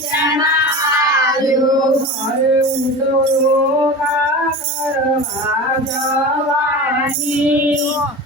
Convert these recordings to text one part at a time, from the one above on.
જમાવ્યું ઊંડો યોગા કરવા જવાની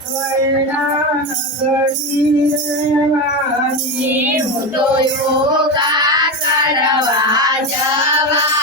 વૈના નગરી રહેવાની ઊંડો યોગા કરવા જવાની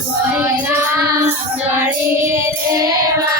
કોઈના નગરી રહેવાની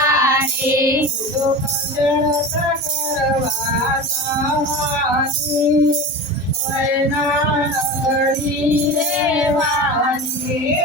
કરવા જવાની વૈના નગરી રહેવાની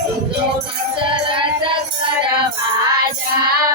ઊંડો કસરત કરવા જવાની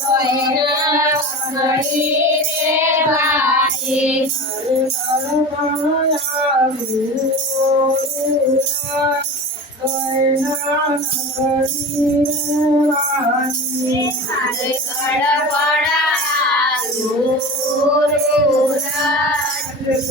કોઈના નગરી રહેવાની મારે કડપડાયું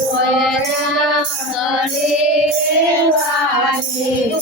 કોઈના નગરી રહેવાની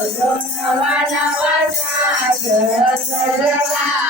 નવા નવા સાગર સજવાની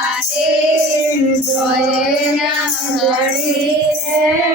કોઈના નગરી રહેવાની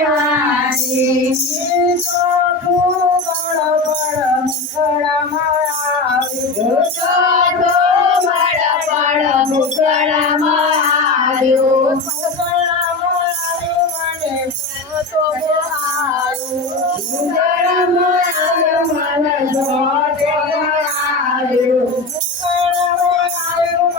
મુગળામાં આવ્યું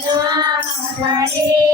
નવા નવા